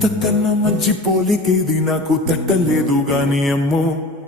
ఇంతకన్నా మంచి పోలికేది నాకు తట్టలేదు గాని అమ్మో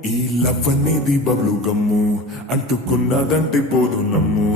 ఈ లవ్ అనేది బబ్లు గమ్ము అంటుకున్నదంటే పోదు నమ్ము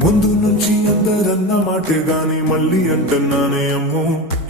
ముందు నుంచి అందరన్న మాటే గాని మళ్ళీ అంటున్నానే అమ్ము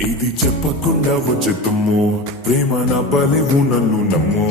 ఇది చెప్పకుండా వచ్చే తుమ్ము ప్రేమ నా పలివు నన్ను నమ్ము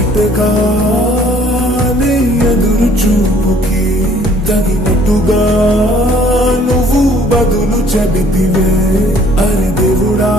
ఎట్టగానే ఎదురు చూపుకి తగినట్టుగా నువ్వు బదులు చెబితివే అరే దేవుడా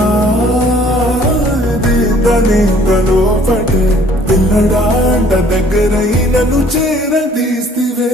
తనేకలో పడే పిల్లడాంట దగ్గరై నన్ను చేరదీస్తివే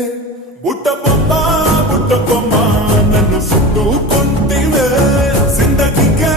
బుట్ట బొమ్మ నన్ను చుట్టుకుంటివే జిందగీకే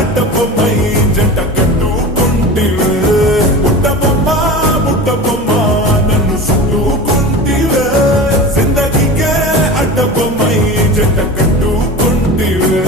అడ్డ బొమ్మై జంట కట్టుకుంటివే బుట్ట బొమ్మ నన్ను చుట్టుకుంటివే జిందగీకే అడ్డ బొమ్మై జంట కట్టుకుంటివే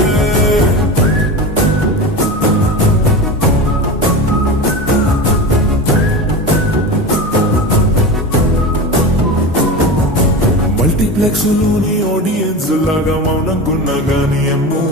మల్టీప్లెక్స్ లోని ఆడియన్స్ లాగా మౌనంకున్నా గానీ అమ్ము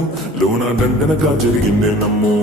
లోన దండనగా జరిగిందే నమ్ము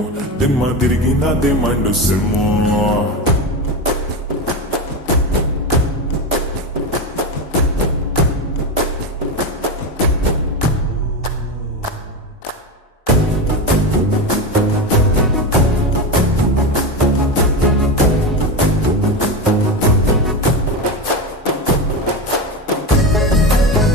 దిమ్మ తిరిగి నాదే మైండ్ సిమ్ము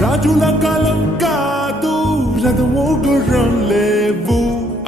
రాజుల కాలం కాదు రథము గుర్రం లేవు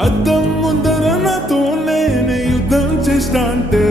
అద్దం ముందర నాతో నేనే యుద్ధం చేస్తా అంటే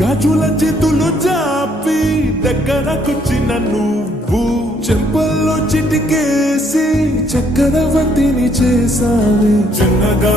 గాజుల చేతులు చాపి దగ్గరకొచ్చిన నువ్వు చెంపల్లో చిటికేసి చక్రవర్తిని చేసావి చిన్నగా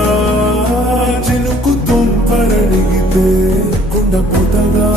చినుకు తుంపరడిగితే కుండపోతగా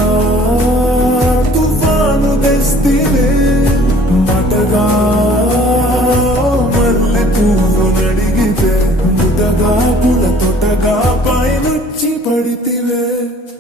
తుఫాను తెస్తివే మాటగా మల్లె పువ్వు నడిగితే ముదగా పుల తోటగా పైనుచ్చి పడితివే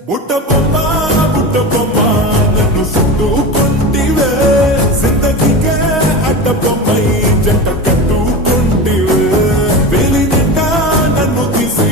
బుట్ట బొమ్మ నన్ను చుట్టుకుంటివే జిందగీకే అడ్డ బొమ్మై జంట కట్టుకుంటివే వేలి నిండా నన్ను తీసి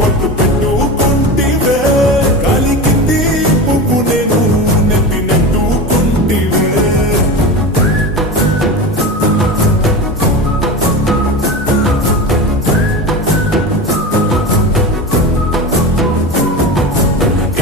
పట్టు పెట్టుకుంటివే కాలి కింది పువ్వు నేను నెత్తి నెట్టుకుంటివే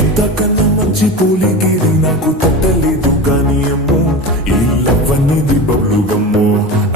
ఇంతకన్నా మంచి పోలికేది నాకు తట్టలేదు గాని అమ్మో ఈ లవ్ అనేది బబ్లు గమ్ము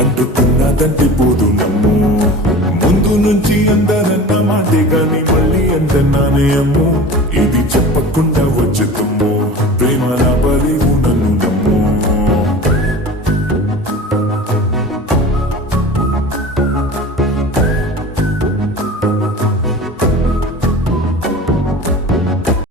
అంటుకున్నదంటే పోదు నమ్ము ముందు నుంచి అందరన్న మాటే గాని మళ్ళీ అంటున్నానే అమ్ము ఇది చెప్పకుండా వచ్చే తుమ్ము ప్రేమ నా పలివు నన్ను